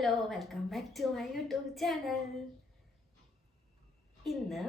Hello, welcome back to my YouTube channel. ഇന്ന്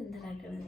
എന്തുണ്ടാക്കണത്?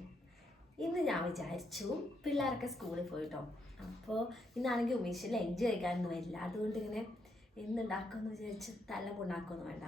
ഇന്ന് ഞാൻ വിചാരിച്ചു പിള്ളേരൊക്കെ സ്കൂളിൽ പോയിട്ടോ. അപ്പോൾ ഇന്നാണെങ്കിൽ ഉമേഷ് ലഞ്ച് കഴിക്കാനൊന്നും വരില്ല. അതുകൊണ്ട് ഇങ്ങനെ എന്തുണ്ടാക്കുമെന്ന് വിചാരിച്ച് തല കൊണ്ടാക്കൊന്നും വേണ്ട.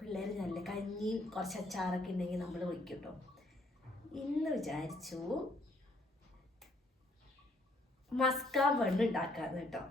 പിള്ളേർ നല്ല കഞ്ഞിയും കുറച്ച് അച്ചാറൊക്കെ ഉണ്ടെങ്കിൽ നമ്മൾ വയ്ക്കും കേട്ടോ. ഇന്ന് വിചാരിച്ചു മസ്ക ബണ്ണ് ഉണ്ടാക്കാന്ന് കേട്ടോ.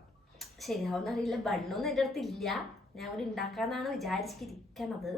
ശരിയാവുന്നറിയില്ല, ബണ്ണൊന്നും എൻ്റെ അടുത്ത് ഇല്ല. ഞാൻ ഇവിടെ ഉണ്ടാക്കാമെന്നാണ് വിചാരിച്ചിരിക്കണത്.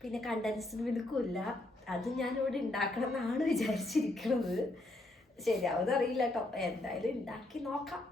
പിന്നെ കണ്ടൻസ്ഡ് മിൽക്കും ഇല്ല, അത് ഞാനിവിടെ ഉണ്ടാക്കണം എന്നാണ് വിചാരിച്ചിരിക്കുന്നത്. ശരിയാവുന്ന അറിയില്ല കേട്ടോ. എന്തായാലും ഉണ്ടാക്കി നോക്കാം.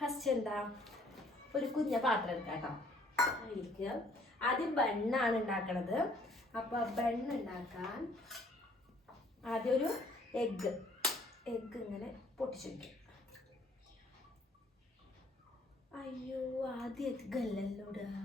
ഫസ്റ്റ് എന്താ, ഒരു കുഞ്ഞ പാത്രം എടുക്കാം കേട്ടോ. അതിലേക്ക് ആദ്യം ബണ്ണാണ് ഉണ്ടാക്കണത്. അപ്പോൾ ബണ്ണ് ഉണ്ടാക്കാൻ ആദ്യം ഒരു എഗ്ഗ് ഇങ്ങനെ പൊട്ടിച്ചു വയ്ക്കും. അയ്യോ, ആദ്യം എഗ്ഗല്ലല്ലോ ഇടുക.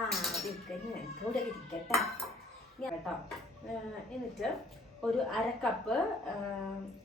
ആദ്യം ഞങ്ങൾക്ക് ഇവിടെ ഇരിക്കട്ടെ കേട്ടോ. എന്നിട്ട് ഒരു 1/2 കപ്പ്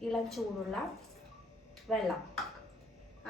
ഇളം ചൂടുള്ള വെള്ളം,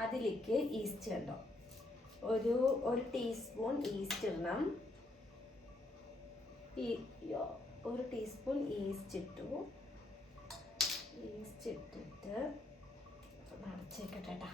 അതിലേക്ക് ഈസ്റ്റ് ഉണ്ടോ, ഒരു ടീസ്പൂൺ ഈസ്റ്റ് ഇടണം. ഒരു ടീസ്പൂൺ ഈസ്റ്റ് ഇട്ടു. ഈസ്റ്റ് ഇട്ടിട്ട് നിറച്ചേക്കട്ടെ.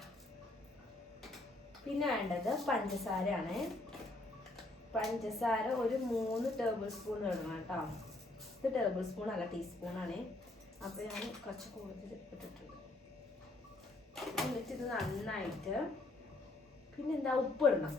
പിന്നെ വേണ്ടത് പഞ്ചസാരയാണ്. പഞ്ചസാര ഒരു 3 ടേബിൾ സ്പൂൺ ഇടണം കേട്ടോ. ഇത് ടേബിൾ സ്പൂൺ അല്ല, ടീസ്പൂണാണ്. അപ്പോൾ ഞാൻ കുറച്ച് കൂടുതൽ ഇട്ടിട്ടുണ്ട്. എന്നിട്ട് ഇത് നന്നായിട്ട്, പിന്നെന്താ, ഉപ്പ് ഇടണം.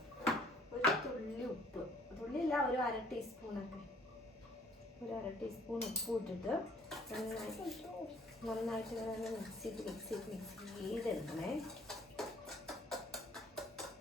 ഒരു തുള്ളി ഉപ്പ്, തുള്ളിയില്ല, ഒരു 1/2 ടീസ്പൂണൊക്കെ, ഒരു 1/2 ടീസ്പൂൺ ഉപ്പ് ഇട്ടിട്ട് നന്നായിട്ട് മിക്സ് ചെയ്തെടുക്കണേ.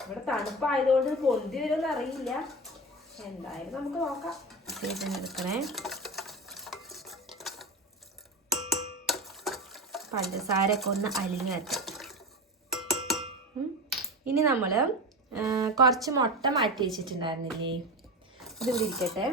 ഇവിടെ തണുപ്പായതുകൊണ്ട് ഇത് പൊന്തി വരുമെന്ന് അറിയില്ല. എന്തായാലും നമുക്ക് നോക്കാം. എടുക്കണേ. പഞ്ചസാരയൊക്കെ ഒന്ന് അലിഞ്ഞ് വെക്കാം. ഇനി നമ്മൾ കുറച്ച് മുട്ട മാറ്റി വെച്ചിട്ടുണ്ടായിരുന്നില്ലേ, ഇതിവിടെ ഇരിക്കട്ടെ.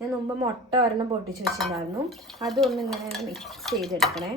ഞാൻ മുമ്പ് മുട്ട ഒരെണ്ണം പൊട്ടിച്ച് വെച്ചിട്ടുണ്ടായിരുന്നു. അതൊന്നും ഇങ്ങനെ മിക്സ് ചെയ്തെടുക്കണേ.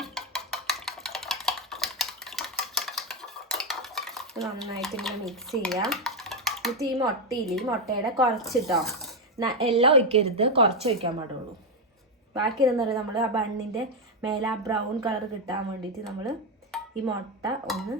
നന്നായിട്ട് ഇങ്ങനെ മിക്സ് ചെയ്യാം. എന്നിട്ട് ഈ മുട്ടയുടെ കുറച്ചിട്ടോ, എല്ലാം ഒഴിക്കരുത്, കുറച്ച് ഒഴിക്കാൻ പാടുള്ളൂ. ബാക്കി എന്താ പറയുക, നമ്മൾ ആ ബണ്ണിൻ്റെ മേലെ ആ ബ്രൗൺ കളർ കിട്ടാൻ വേണ്ടിയിട്ട് നമ്മൾ ഈ മുട്ട ഒന്ന്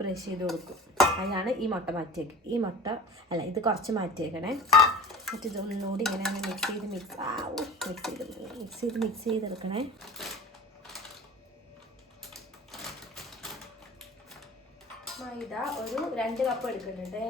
പ്രസ് ചെയ്ത് കൊടുക്കും. അതിനാണ് ഈ മുട്ട മാറ്റിയേക്ക്. ഇത് കുറച്ച് മാറ്റിയേക്കണേ. എന്നിട്ട് ഇതൊന്നുകൂടി ഇങ്ങനെ മിക്സ് ചെയ്തെടുക്കണേ. മൈദ ഒരു 2 കപ്പ് എടുക്കുന്നുണ്ട്.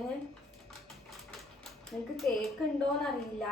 നിങ്ങൾക്ക് കേക്ക് ഉണ്ടോയെന്ന് അറിയില്ല,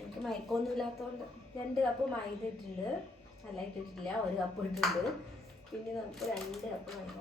എനിക്ക് മയക്കൊന്നും ഇല്ലാത്തതുകൊണ്ട് 2 കപ്പ് മൈദ ഇട്ടിട്ടുണ്ട്. അല്ല, ഇട്ടിട്ടില്ല, 1 കപ്പ് ഇട്ടിട്ടുണ്ട്. പിന്നെ നമുക്ക് 2 കപ്പ് മൈദ,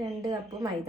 2 കപ്പ് മൈദ.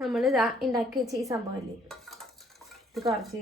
നമ്മളിതാ ഉണ്ടാക്കി വെച്ച ഈ സംഭവമല്ലേ, ഇത് കുറച്ച്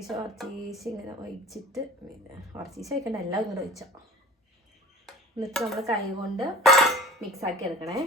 ഇങ്ങനെ ഒഴിച്ചിട്ട്, കുറച്ച് ഒഴിക്കണ്ട, എല്ലാം ഇങ്ങോട്ട് ഒഴിച്ചോ. എന്നിട്ട് നമ്മൾ കൈ കൊണ്ട് മിക്സാക്കി എടുക്കണേ.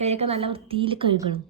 കൈയൊക്കെ നല്ല വൃത്തിയിൽ കഴുകണം.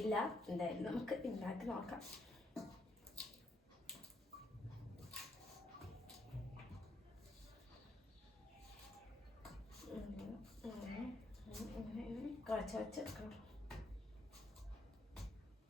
ഇല്ല, എന്തായാലും നമുക്ക് ഉണ്ടാക്കി നോക്കാം.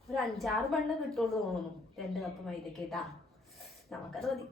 ഒരു 5-6 ബണ്ണ് കിട്ടുള്ളൂ തോന്നുന്നു, 2 കപ്പ് മൈദക്ക് കേട്ടാ. നമുക്കത് മതി.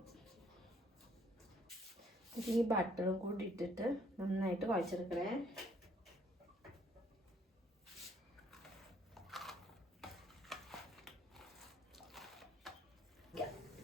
ഈ ബട്ടറും കൂടി ഇട്ടിട്ട് നന്നായിട്ട് കുഴച്ചെടുക്കണേ.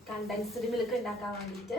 കണ്ടൻസ്ഡ് മിൽക്ക് ഉണ്ടാക്കാൻ വേണ്ടിയിട്ട്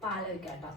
പാൽ ഒഴിക്കാം കേട്ടോ.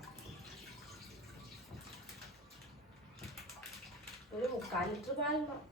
ഒരു 3/4 ലിറ്റർ പാലുണ്ടാവും.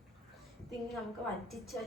ഇതിങ്ങനെ നമുക്ക് വറ്റിച്ച്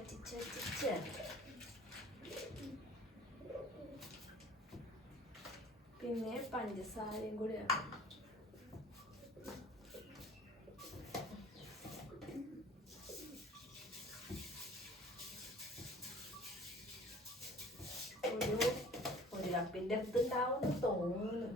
പിന്നെ പഞ്ചസാരയും കൂടി ആക്കാം. എൻ്റെ അടുത്തുണ്ടാവുമെന്ന് തോന്നുന്നു.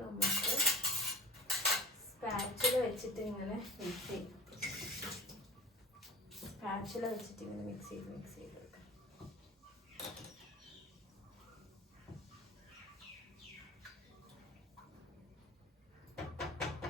നമുക്ക് സ്പാച്ചുല വെച്ചിട്ട് ഇങ്ങനെ മിക്സ് ചെയ്യും. സ്പാച്ചുല വെച്ചിട്ട് ഇങ്ങനെ മിക്സ് ചെയ്തെടുക്കാം.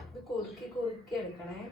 ഇത് കുറുക്കി എടുക്കണേ.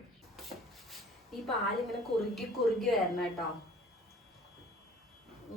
ഈ പാലിങ്ങനെ കുറുക്കി വരണം കേട്ടോ.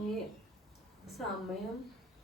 ഈ സമയം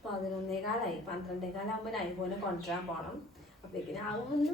11:15 12:15 അതുപോലെ കൊണ്ടുവരാൻ പോകണം. അപ്പോഴേക്കിനും ആവുമെന്ന്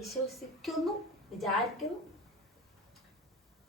വിശ്വസിക്കുന്നു, വിചാരിക്കുന്നു.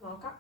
നോക്കാം.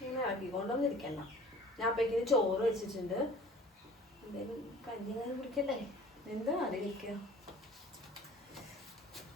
ഇങ്ങനെ ഇളക്കിക്കൊണ്ടൊന്നും ഇരിക്കണ്ട. ഞാൻ അപ്പോഴേക്കിനും ചോറ് വെച്ചിട്ടുണ്ട്. എന്തായാലും കഞ്ഞി കുടിക്കണ്ടേ? എന്താ അറിയിക്കുക.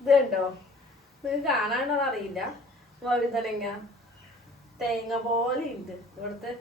ഇത് കണ്ടോ? ഇത് കാണാണ്ടോ അറിയില്ല. വഴുതനങ്ങ തേങ്ങ പോലെ ഉണ്ട്. ഇവിടുത്തെ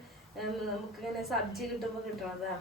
നമുക്കിങ്ങനെ സബ്ജി കിട്ടുമ്പോൾ കിട്ടണതാ.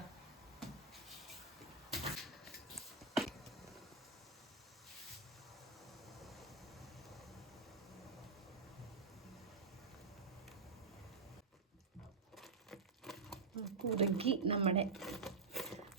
കുറുകി നമ്മുടെ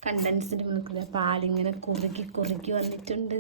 കണ്ടൻസ്ഡ് മിൽക്കിലെ പാലിങ്ങനെ കുറുകി വന്നിട്ടുണ്ട്.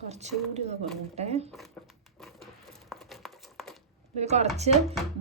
കുറച്ചുകൂടി നോക്കട്ടെ. ഇതിൽ കുറച്ച്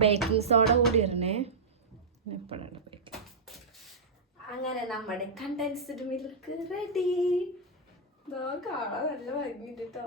ബേക്കിംഗ് സോഡ കൂടി ഇടണേ. എപ്പോഴാണ് ബേക്കിംഗ്? അങ്ങനെ നമ്മുടെ കണ്ടൻസ്ഡ് മിൽക്ക് റെഡി. കാണാൻ നല്ല ഭംഗിയുണ്ട് കേട്ടോ.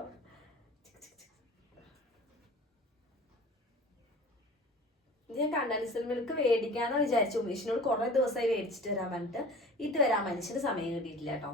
ഞാൻ കണ്ടൻസ്ഡ് മിൽക്ക് മേടിക്കാന്ന് വിചാരിച്ചു. ഉമേഷിനോട് കുറേ ദിവസമായി മേടിച്ചിട്ട് വരാൻ പറഞ്ഞിട്ട് ഇതുവരെ ആ മനുഷ്യന് സമയം കിട്ടിയിട്ടില്ല കേട്ടോ.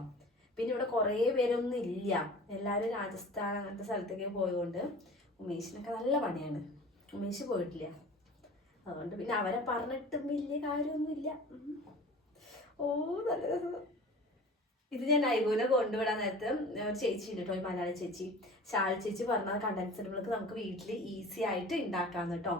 പിന്നെ ഇവിടെ കുറേ പേരൊന്നും ഇല്ല, എല്ലാവരും രാജസ്ഥാൻ അങ്ങനത്തെ സ്ഥലത്തേക്ക് പോയതുകൊണ്ട് ഉമേഷിനൊക്കെ നല്ല പണിയാണ്. ഉമേഷ് പോയിട്ടില്ല. അതുകൊണ്ട് പിന്നെ അവരെ പറഞ്ഞിട്ടും വലിയ കാര്യമൊന്നുമില്ല. ഓ നല്ല രസം. ഇത് ഞാൻ ഐബുവിനെ കൊണ്ടുവിടാൻ നേരത്ത് ഒരു ചേച്ചി ഉണ്ട് കേട്ടോ, മലയാളി ചേച്ചി, ശാൽ ചേച്ചി പറഞ്ഞ കണ്ടൻസ്ഡ് മിൽക്ക് നമുക്ക് വീട്ടിൽ ഈസി ആയിട്ട് ഉണ്ടാക്കാന്ന് കേട്ടോ.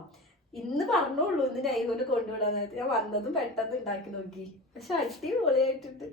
ഇന്ന് പറഞ്ഞോളൂ ഇന്ന് ഐബുവിനെ കൊണ്ടുവിടാൻ നേരത്ത്. ഞാൻ വന്നതും പെട്ടെന്ന് ഉണ്ടാക്കി നോക്കി. പക്ഷെ അടിപൊളിയായിട്ടുണ്ട്.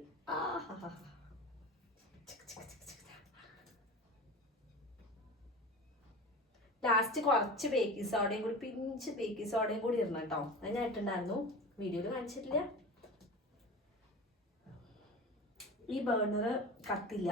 ലാസ്റ്റ് കുറച്ച് ബേക്കിംഗ് സോഡയും കൂടി, പിഞ്ച് ബേക്കിംഗ് സോഡയും കൂടി ഇടണം കേട്ടോ. അത് ഞാൻ ഇട്ടുണ്ടായിരുന്നു, വീഡിയോയിൽ കാണിച്ചിട്ടില്ല. ഈ ബേർണർ കത്തില്ല,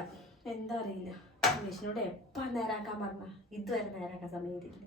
എന്താ അറിയില്ല. ഉമേഷിനോട് എപ്പം നേരാക്കാൻ പറഞ്ഞ ഇതുവരെ നേരാക്കാൻ സമയമില്ല.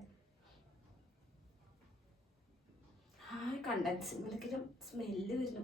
കണ്ടൻസ്ഡ് മിൽക്കിലും സ്മെല്ല് വരുന്നു.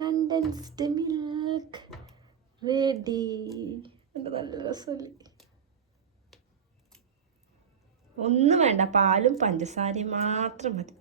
Condensed milk ready. എൻ്റെ നല്ല രസമല്ലേ? ഒന്നും വേണ്ട, പാലും പഞ്ചസാരയും മാത്രം മതി.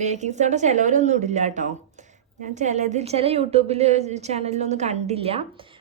ബേക്കിംഗ് സോഡ ചിലവരൊന്നും ഇടില്ല കേട്ടോ. ഞാൻ ചില യൂട്യൂബിൽ ചാനലിലൊന്നും കണ്ടില്ല,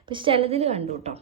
പക്ഷെ ചിലതിൽ കണ്ടു കേട്ടോ.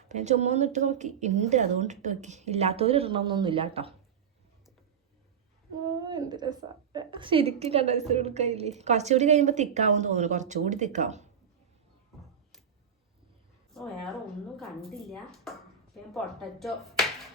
അപ്പം ഞാൻ ചുമ്മാ ഒന്ന് ഇട്ട് നോക്കി. ഉണ്ട്, അതുകൊണ്ട് ഇട്ട് നോക്കി. ഇല്ലാത്തവർ ഇടണമെന്നൊന്നുമില്ല കേട്ടോ. എന്ത് രസമാണ് ശരിക്കും കണ്ടൻസ്ഡ് മിൽക്ക് ആയില്ലേ. കുറച്ചുകൂടി കഴിയുമ്പോൾ തിക്കാവും തോന്നുന്നു, കുറച്ചുകൂടി തിക്കാവും. വേറെ ഒന്നും കണ്ടില്ല. ഞാൻ പൊട്ടറ്റോ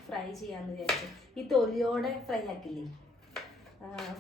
ഫ്രൈ ചെയ്യാമെന്ന് വിചാരിച്ചു. ഈ തൊലിയോടെ ഫ്രൈ ആക്കില്ലേ,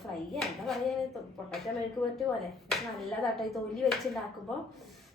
ഫ്രൈ എന്താ പറയുക, പൊട്ടറ്റോ മെഴുക്ക് പറ്റും പോലെ. പക്ഷെ നല്ലതാട്ടോ, ഈ തൊലി വെച്ചുണ്ടാക്കുമ്പോൾ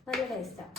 നല്ല ടേസ്റ്റാണ്.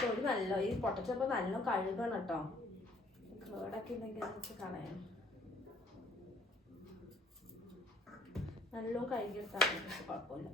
തൊലി നല്ല, ഈ പൊട്ടറ്റോ അപ്പോൾ നല്ല കഴുകണം കേട്ടോ. കേടൊക്കെ ഉണ്ടെങ്കിൽ നമുക്ക് കളയാം. നല്ലോണം കഴുകിയെടുത്താൽ കുഴപ്പമില്ല.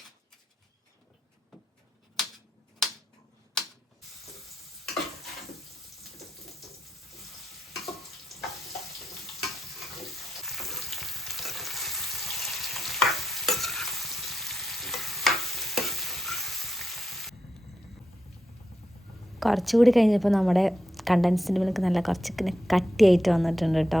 കുറച്ചുകൂടി കഴിഞ്ഞപ്പോൾ നമ്മുടെ കണ്ടൻസ്ഡ് മിൽക്ക് നല്ല കുറച്ച് കട്ടിയായിട്ട് വന്നിട്ടുണ്ട് കേട്ടോ.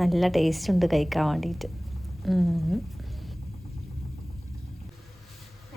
നല്ല ടേസ്റ്റ് ഉണ്ട് കഴിക്കാൻ വേണ്ടിയിട്ട്.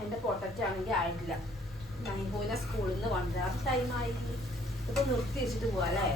എൻ്റെ പൊട്ടറ്റോ ആണെങ്കിൽ ആയിട്ടില്ല. നൈബുവിനെ സ്കൂളിൽ നിന്ന് കൊണ്ടുവരാൻ ടൈമായി. ഇപ്പം നിർത്തി വെച്ചിട്ട് പോവാല്ലേ,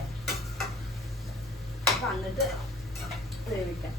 വന്നിട്ട് വേവിക്കാം.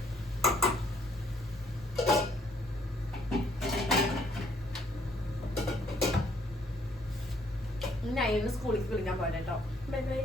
ഞാൻ സ്കൂളിലേക്ക് വിളിക്കാൻ പോരാ കേട്ടോ. Bye bye.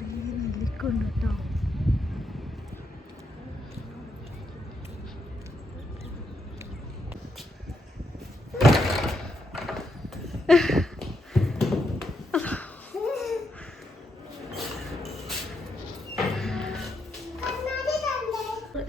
നെല്ലിക്കൊണ്ടോ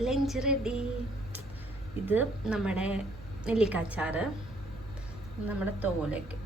ലഞ്ച് റെഡി. ഇത് നമ്മുടെ നെല്ലിക്കാച്ചാറ്, നമ്മുടെ തോലൊക്കെ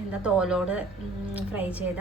എന്താ തോലോട് ഫ്രൈ ചെയ്ത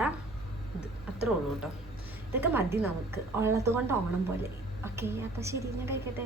ഇത് അത്രേ ഉള്ളൂ കേട്ടോ. ഇതൊക്കെ മതി നമുക്ക് ഉള്ളത് കൊണ്ട് ഓണം പോലെ. ഓക്കെ, അപ്പം ശരി, ഞാൻ കഴിക്കട്ടെ.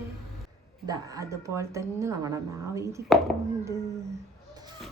ഇതാ അതുപോലെ തന്നെ നമ്മുടെ മാവിരിക്കുന്നുണ്ട്.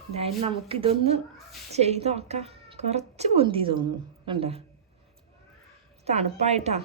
എന്തായാലും നമുക്കിതൊന്ന് ചെയ്ത് നോക്കാം. കുറച്ച് പൊന്തി തോന്നുന്നു, കണ്ട തണുപ്പായിട്ടാ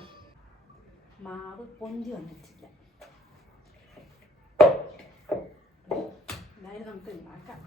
മാവ് പൊന്തി വന്നിട്ടില്ല. എന്തായാലും നമുക്ക് ഉണ്ടാക്കാം.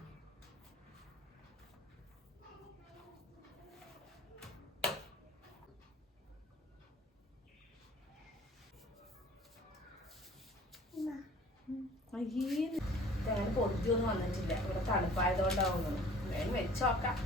അങ്ങനെ പൊതിയൊന്നും വന്നിട്ടില്ല, ഇവിടെ തണുപ്പായതുകൊണ്ടാവുന്നു. വേഗം വെച്ച് നോക്കാം.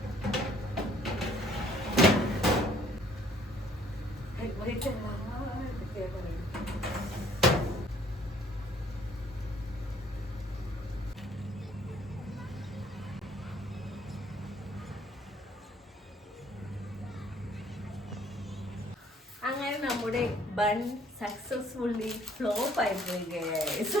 അങ്ങനെ നമ്മുടെ ബൺ സക്സസ്ഫുള്ളി ഫ്ലോപ്പ് ആയിപ്പോയി ഗൈസ്.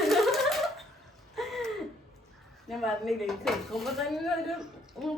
ഞാൻ പറഞ്ഞില്ല, എനിക്ക് വെക്കുമ്പോ തന്നെ ഒരു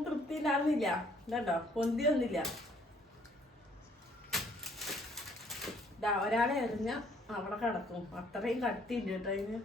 തൃപ്തി ഉണ്ടാകുന്നില്ല. ഇതാട്ടോ പൊന്തിയൊന്നുമില്ല. ഇതാ ഒരാളെ എറിഞ്ഞ അവിടെ കിടക്കും, അത്രയും കട്ടിയില്ല കേട്ടോ അതിന്.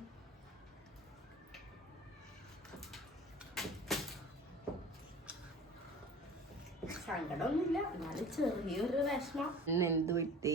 സങ്കടമൊന്നുമില്ല, എന്നാലും ചെറിയൊരു വിഷമം. എന്ത് വിട്ടേ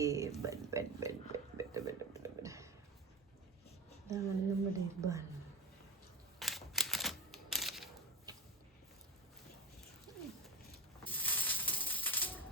നമ്മുടെ ബൺ.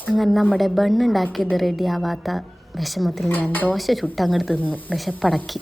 അങ്ങനെ നമ്മുടെ ബണ്ണുണ്ടാക്കിയത് റെഡി ആവാത്ത വിഷമത്തിൽ ഞാൻ ദോശ ചുട്ടങ്ങോട്ട് തിന്നു, വിശപ്പടക്കി.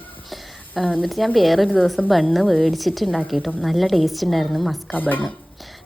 എന്നിട്ട് ഞാൻ വേറൊരു ദിവസം ബണ്ണ് മേടിച്ചിട്ടുണ്ടാക്കിയിട്ടും നല്ല ടേസ്റ്റ് ഉണ്ടായിരുന്നു. മസ്ക ബണ്ണ്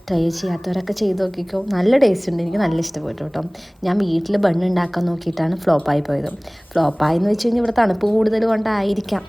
ട്രൈ ചെയ്യാത്തവരൊക്കെ ചെയ്ത് നോക്കിക്കോ, നല്ല ടേസ്റ്റ് ഉണ്ട്. എനിക്ക് നല്ല ഇഷ്ടപ്പെട്ടു കേട്ടോ. ഞാൻ വീട്ടിൽ ബണ്ണ് ഉണ്ടാക്കാൻ നോക്കിയിട്ടാണ് ഫ്ലോപ്പായി പോയത്. ഫ്ലോപ്പായെന്ന് വെച്ച് കഴിഞ്ഞാൽ ഇവിടെ തണുപ്പ് കൂടുതൽ കൊണ്ടായിരിക്കാം.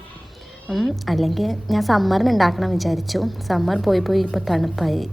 അല്ലെങ്കിൽ ഞാൻ സമ്മറിന് ഉണ്ടാക്കണം വിചാരിച്ചു. സമ്മർ പോയി ഇപ്പോൾ തണുപ്പായി.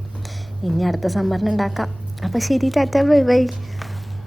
ഇനി അടുത്ത സമ്മറിന് ഉണ്ടാക്കാം. അപ്പോൾ ശരി, ടാറ്റ, ബൈ ബൈ.